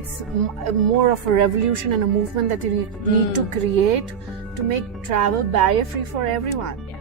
it's more of a revolution and a movement that you need to create to make travel barrier-free for everyone. Yeah.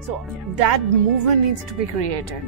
So that movement needs to be created.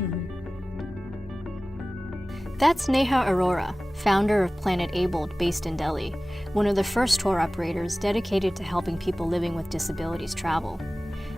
That's Neha Arora, founder of Planet Abled based in Delhi, one of the first tour operators dedicated to helping people living with disabilities travel.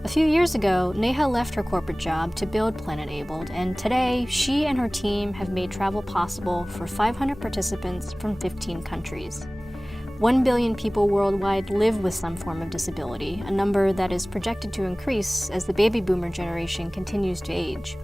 A few years ago, Neha left her corporate job to build Planet Abled, and today she and her team have made travel possible for 500 participants from 15 countries. 1 billion people worldwide live with some form of disability, a number that is projected to increase as the baby boomer generation continues to age.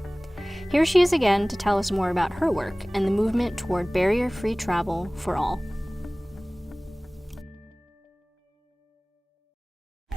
Here she is again to tell us more about her work and the movement toward barrier-free travel for all.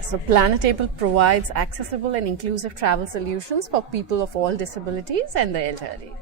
So Planet Abled provides accessible and inclusive travel solutions for people of all disabilities and the elderly.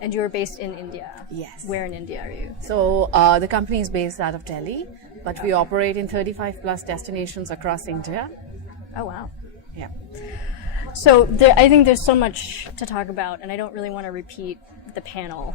And you're based in India? Yes. Where in India are you? So the company is based out of Delhi, but we operate in 35 plus destinations across India. Oh, wow. Yeah. So I think there's so much to talk about, and I don't really want to repeat the panel,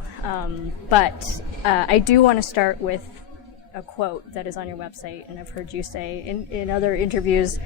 but I do want to start with a quote that is on your website, and I've heard you say in other interviews,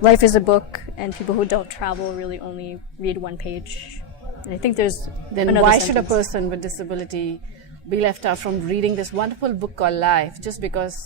life is a book, and people who don't travel really only read one page. And I think there's Then another why sentence. should a person with disability be left out from reading this wonderful book called Life just because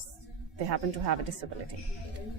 they happen to have a disability?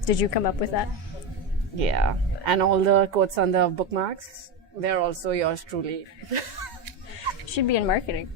Did you come up with that? Yeah, and all the quotes on the bookmarks, they're also yours truly. Should be in marketing.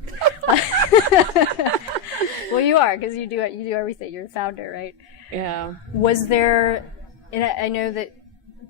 Well, you are, because you do everything. You're the founder, right? Yeah. Was there, and I know that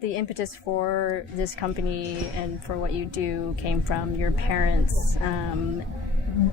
the impetus for this company and for what you do came from your parents.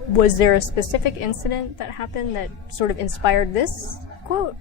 Was there a specific incident that happened that sort of inspired this quote?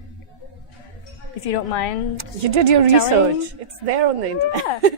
If you don't mind. You did your telling? research. It's there on the internet. Yeah,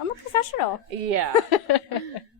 I'm a professional. Yeah.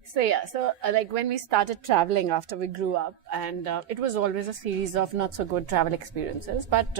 So like when we started traveling after we grew up, and it was always a series of not so good travel experiences, but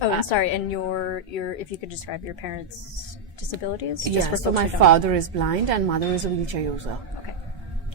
I'm sorry. And your if you could describe your parents' disabilities. Just yeah. for So folks my who don't father is blind and mother is a wheelchair user. know. Okay.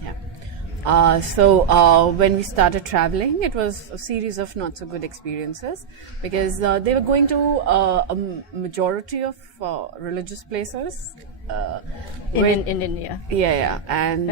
Yeah. So when we started traveling, it was a series of not so good experiences because they were going to a majority of religious places. In India. Yeah, and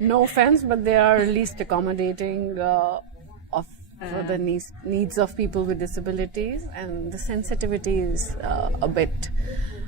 no offense, but they are least accommodating for the needs of people with disabilities, and the sensitivity is a bit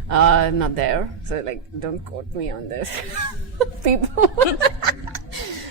not there. So, like, don't quote me on this, people.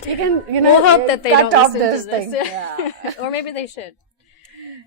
You can, We'll hope that they cut don't off listen to this this. thing. Yeah. Or maybe they should.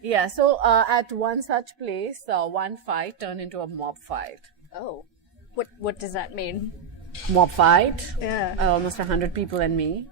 Yeah. So at one such place, one fight turned into a mob fight. Oh, what does that mean? Mob fight. Yeah. Almost 100 people and me.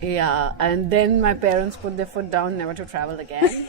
Yeah, and then my parents put their foot down, never to travel again.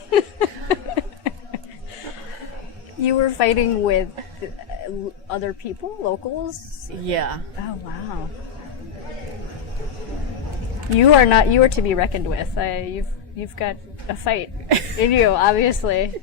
You were fighting with other people, locals? Yeah. Oh, wow. You are to be reckoned with. You've got a fight in you, obviously.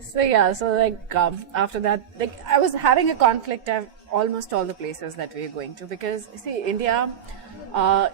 So yeah, so like after that, like I was having a conflict at almost all the places that we were going to, because see, India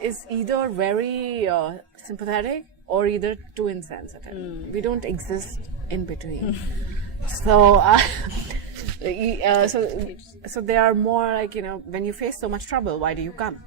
is either very sympathetic or either too insensitive. We don't exist in between. So so they are more like, when you face so much trouble, why do you come?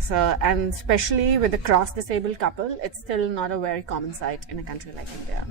So, and especially with a cross-disabled couple, it's still not a very common sight in a country like India.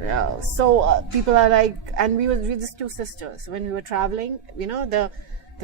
Yeah. So people are like, and we were just two sisters. When we were traveling, the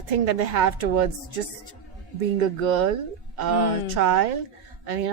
thing that they have towards just being a girl, child, and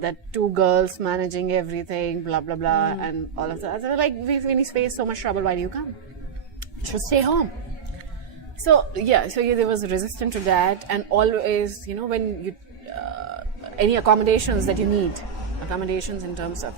that two girls managing everything, blah blah blah, and all of that. So like, when you face so much trouble, why do you come? You should stay home. So yeah, there was resistance to that, and always, when you any accommodations that you need, accommodations in terms of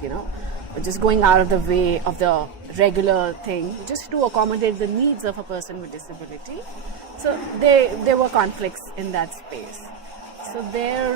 just going out of the way of the regular thing, just to accommodate the needs of a person with disability. So there were conflicts in that space. So there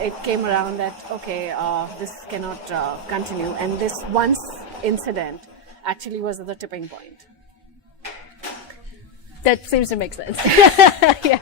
it came around that this cannot continue, and this once incident actually was the tipping point. That seems to make sense. Yeah.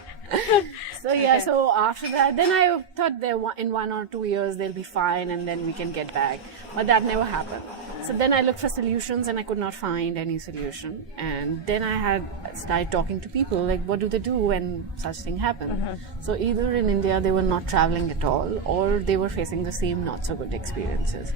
So yeah, so after that, then I thought in 1 or 2 years they'll be fine and then we can get back. But that never happened. So then I looked for solutions and I could not find any solution. And then I had started talking to people, like what do they do when such thing happen? So either in India they were not traveling at all, or they were facing the same not so good experiences.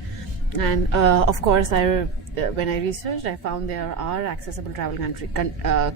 And of course, when I researched, I found there are accessible travel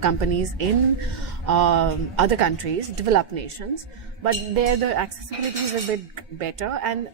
companies in other countries, developed nations, but there the accessibility is a bit better, and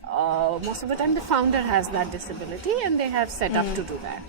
most of the time the founder has that disability and they have set up to do that.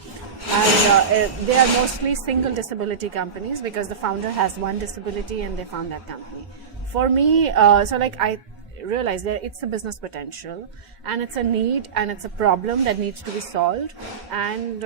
And they are mostly single disability companies because the founder has one disability and they found that company. For me, I realize that it's a business potential and it's a need and it's a problem that needs to be solved, and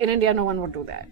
in India no one would do that.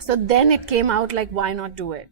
So then it came out like, why not do it?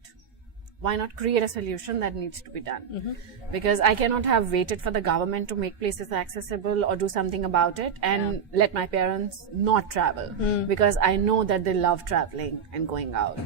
Why not create a solution that needs to be done? Because I cannot have waited for the government to make places accessible or do something about it and let my parents not travel, because I know that they love traveling and going out.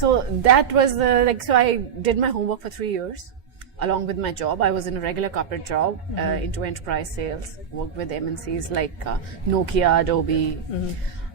So that was so I did my homework for 3 years along with my job. I was in a regular corporate job into enterprise sales, worked with MNCs like Nokia, Adobe.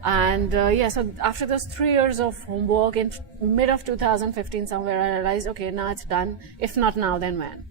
And so after those 3 years of homework, in mid of 2015 somewhere, I realized, okay, now it's done. If not now, then when?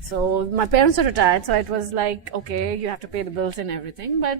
So my parents are retired, so it was like, okay, you have to pay the bills and everything. But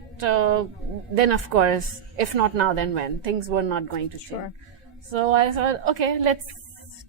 then, of course, if not now, then when? Things were not going to change. Sure. So I thought, okay, let's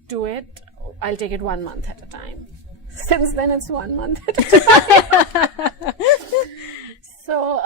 do it. I'll take it 1 month at a time. Since then, it's 1 month at a time. So,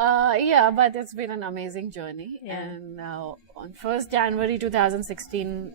but it's been an amazing journey. Yeah. And on 1st January 2016,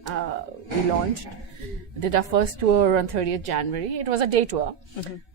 we launched. Did our first tour on 30th January. It was a day tour.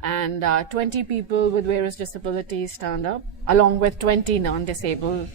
And 20 people with various disabilities turned up, along with 20 non-disabled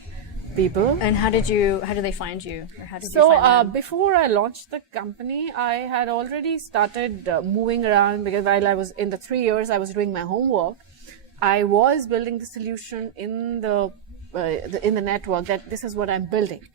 people. And how did they find you? Or how did you find them? Before I launched the company, I had already started moving around, because while I was in the 3 years I was doing my homework, I was building the solution in the network that this is what I'm building.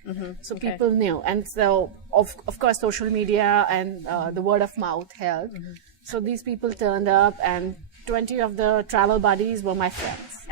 So people knew, and so of course social media and the word of mouth helped. So these people turned up, and 20 of the travel buddies were my friends.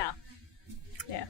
Yeah.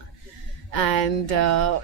And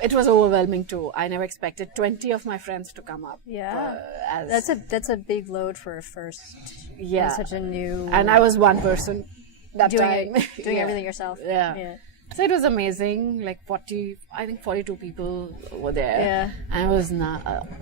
it was overwhelming too. I never expected 20 of my friends to come up. That's a big load for a first. Yeah, such a new. And I was one person that time doing everything yourself. Yeah. So it was amazing. Like 42 people were there. Yeah. And it was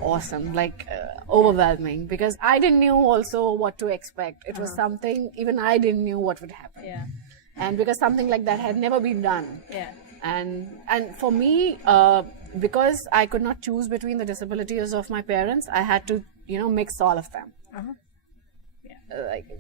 awesome. Like overwhelming, because I didn't know also what to expect. It was something even I didn't know what would happen. Yeah. And because something like that had never been done. Yeah. And for me, because I could not choose between the disabilities of my parents, I had to, mix all of them.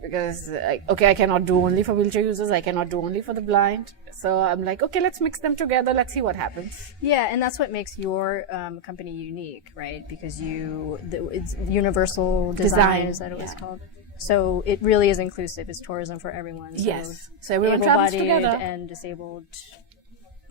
Because I cannot do only for wheelchair users, I cannot do only for the blind. So I'm like, okay, let's mix them together. Let's see what happens. Yeah, and that's what makes your company unique, right? Because it's universal design, is that what it's called? So it really is inclusive. It's tourism for everyone. So yes. So everyone travels together. And disabled.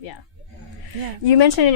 Yeah. You mentioned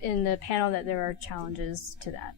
in the panel that there are challenges to that.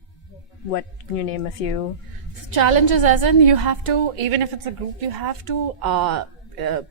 What can you name a few? Challenges as in, you have to, even if it's a group, you have to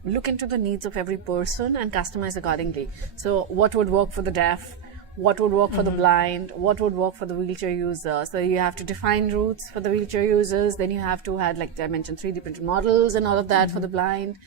look into the needs of every person and customize accordingly. So what would work for the deaf? What would work for the blind? What would work for the wheelchair user? So you have to define routes for the wheelchair users. Then you have to have, like I mentioned, 3D printed models and all of that for the blind.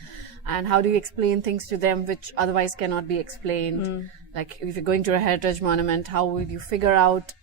And how do you explain things to them which otherwise cannot be explained? Like if you're going to a heritage monument, how would you figure out,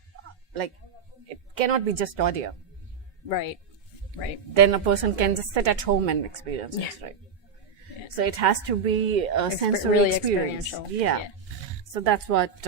like, it cannot be just audio. Right. Then a person can just sit at home and experience it, right? Yeah. So it has to be a sensory really experience. Experiential. Yeah. So that's what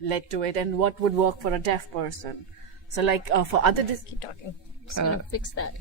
led to it, and what would work for a deaf person. So like for other... Keep talking. Just gonna fix that.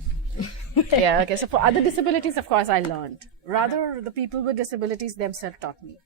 Okay. So for other disabilities, of course, I learned. Rather, the people with disabilities themselves taught me.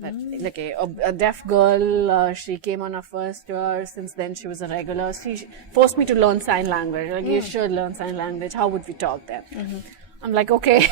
But like a deaf girl, she came on her first tour. Since then, she was a regular. She forced me to learn sign language. Like, you should learn sign language. How would we talk then? I'm like, okay.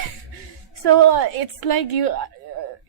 So it's like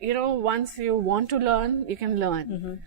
once you want to learn, you can learn.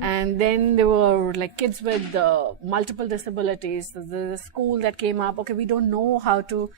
And then there were like kids with multiple disabilities. So the school that came up, okay, we don't know how to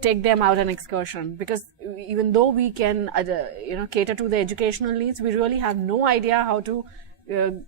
take them out on excursion, because even though we can cater to the educational needs, we really have no idea how to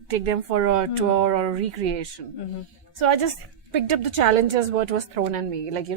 take them for a tour or a recreation. So I just picked up the challenges what was thrown at me, like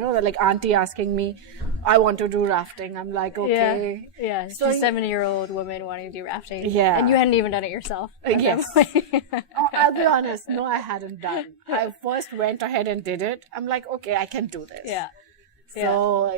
auntie asking me, I want to do rafting. I'm like, okay. Yeah. So she's a 70-year-old woman wanting to do rafting. Yeah. And you hadn't even done it yourself. Yes. I'll be honest, no, I hadn't done. I first went ahead and did it. I'm like, okay, I can do this. Yeah. So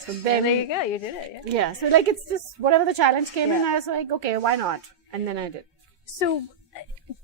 so then there you go, you did it. Yeah. So like it's just whatever the challenge came in, I was like, okay, why not? And then I did. So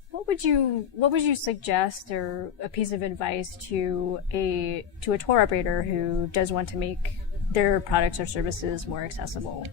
what would you suggest, or a piece of advice to a tour operator who does want to make their products or services more accessible?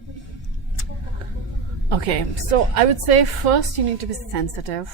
Okay, so I would say first you need to be sensitive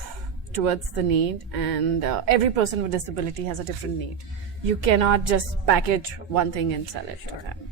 towards the need, and every person with disability has a different need. You cannot just package one thing and sell it to them.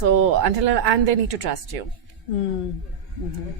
So and they need to trust you.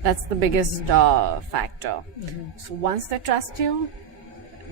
That's the biggest factor. So once they trust you,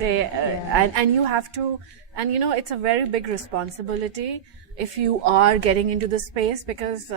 and you have to, and it's a very big responsibility if you are getting into the space, because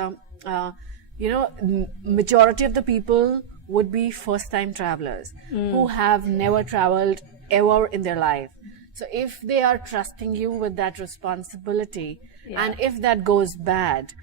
majority of the people would be first-time travelers who have never traveled ever in their life. So if they are trusting you with that responsibility, and if that goes bad,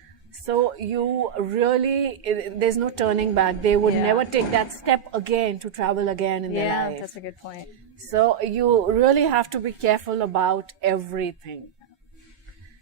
so you really, there's no turning back. They would never take that step again to travel again in their life. Yeah, that's a good point. So you really have to be careful about everything,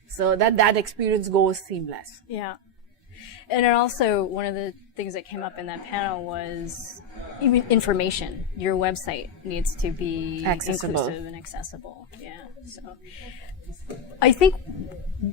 so that experience goes seamless. Yeah. And then also, one of the things that came up in that panel was even information. Your website needs to be accessible and accessible. Yeah. So I think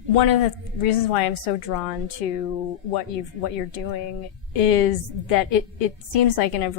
one of the reasons why I'm so drawn to what you're doing is that it seems like, and I've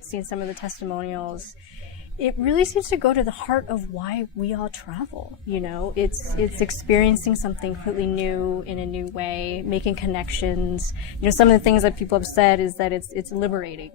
seen some of the testimonials, it really seems to go to the heart of why we all travel. It's experiencing something completely new in a new way, making connections. Some of the things that people have said is that it's liberating.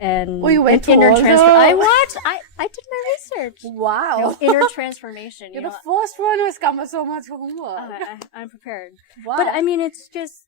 And you went to inner all I watched. I did my research. Wow. Inner transformation. You're the first one who's come with so much homework. I'm prepared. Wow. But I mean, it's just,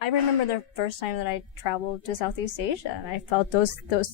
I remember the first time that I traveled to Southeast Asia, and I felt those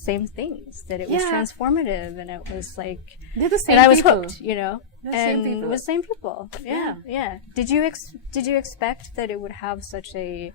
same things, that it was transformative, and it was like, they're the same and I was people. hooked, The same people. It was the same people. Yeah. Did you expect that it would have such a,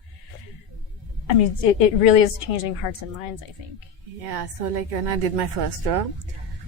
I mean, it really is changing hearts and minds, I think. Yeah, so like when I did my first tour,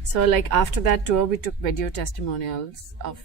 so like after that tour, we took video testimonials of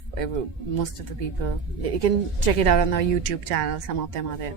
most of the people. You can check it out on our YouTube channel, some of them are there.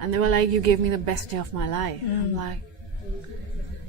And they were like, you gave me the best day of my life. I'm like,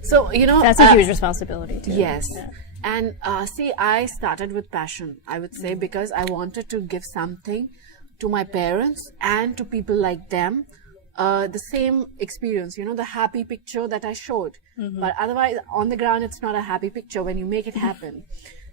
so, That's a huge responsibility, too. Yes. Yeah. And see, I started with passion, I would say, because I wanted to give something to my parents and to people like them, the same experience, the happy picture that I showed. But otherwise, on the ground, it's not a happy picture when you make it happen.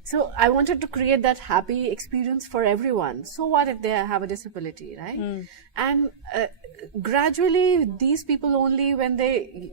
So I wanted to create that happy experience for everyone. So what if they have a disability, right? And gradually, these people only, when they,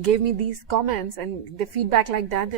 gave me these comments and the feedback like that,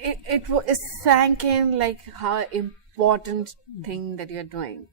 it sank in like how important thing that you're doing.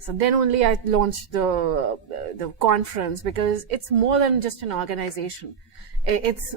So then only I launched the conference, because it's more than just an organization. It's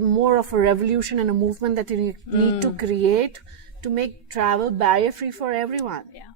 more of a revolution and a movement that you need to create to make travel barrier-free for everyone. Yeah.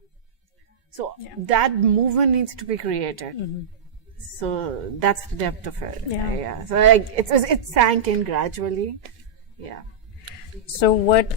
So that movement needs to be created. So that's the depth of it. Yeah. So it sank in gradually. Yeah. So what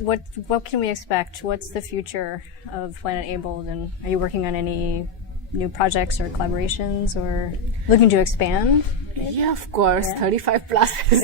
can we expect? What's the future of Planet Abled, and are you working on any new projects or collaborations, or looking to expand? Yeah, of course. 35 plus is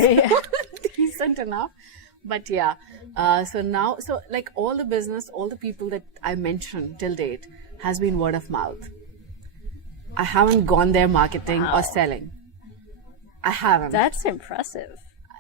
decent enough. But yeah, so like all the business, all the people that I mentioned till date has been word of mouth. I haven't gone there marketing or selling. I haven't. That's impressive.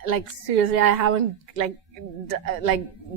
Like seriously, I haven't like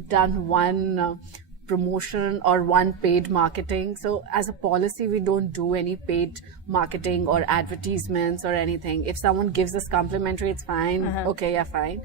done one promotion or one paid marketing. So as a policy, we don't do any paid marketing or advertisements or anything. If someone gives us complimentary, it's fine. Okay, yeah, fine.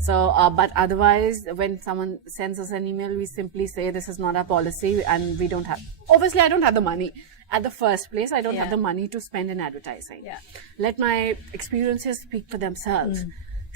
So, but otherwise, when someone sends us an email, we simply say this is not our policy, and we don't have. Obviously, I don't have the money. At the first place, I don't have the money to spend in advertising. Yeah. Let my experiences speak for themselves.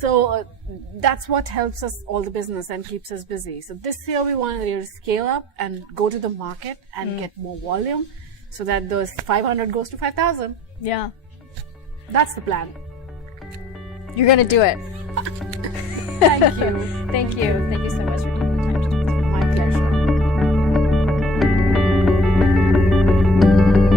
So that's what helps us all the business and keeps us busy. So this year we want to really scale up and go to the market and get more volume, so that those 500 goes to 5,000. Yeah. That's the plan. You're gonna do it. Thank you. Thank you. Thank you so much for taking the time to talk to me. My pleasure.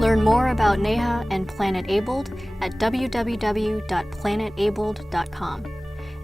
Learn more about Neha and Planet Abled at www.planetabled.com.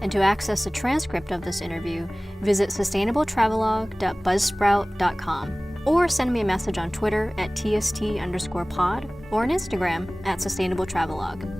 And to access a transcript of this interview, visit sustainabletravelogue.buzzsprout.com or send me a message on Twitter at TST_pod or on Instagram at sustainabletravelogue.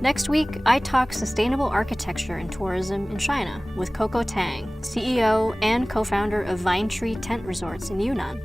Next week, I talk sustainable architecture and tourism in China with Koko Tang, CEO and co-founder of Vinetree Tent Resorts in Yunnan.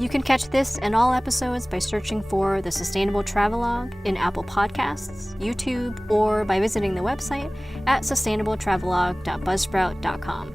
You can catch this and all episodes by searching for The Sustainable Travelogue in Apple Podcasts, YouTube, or by visiting the website at sustainabletravelogue.buzzsprout.com.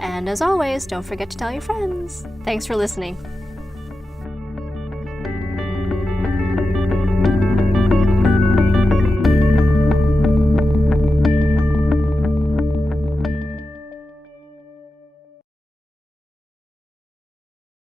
And as always, don't forget to tell your friends. Thanks for listening.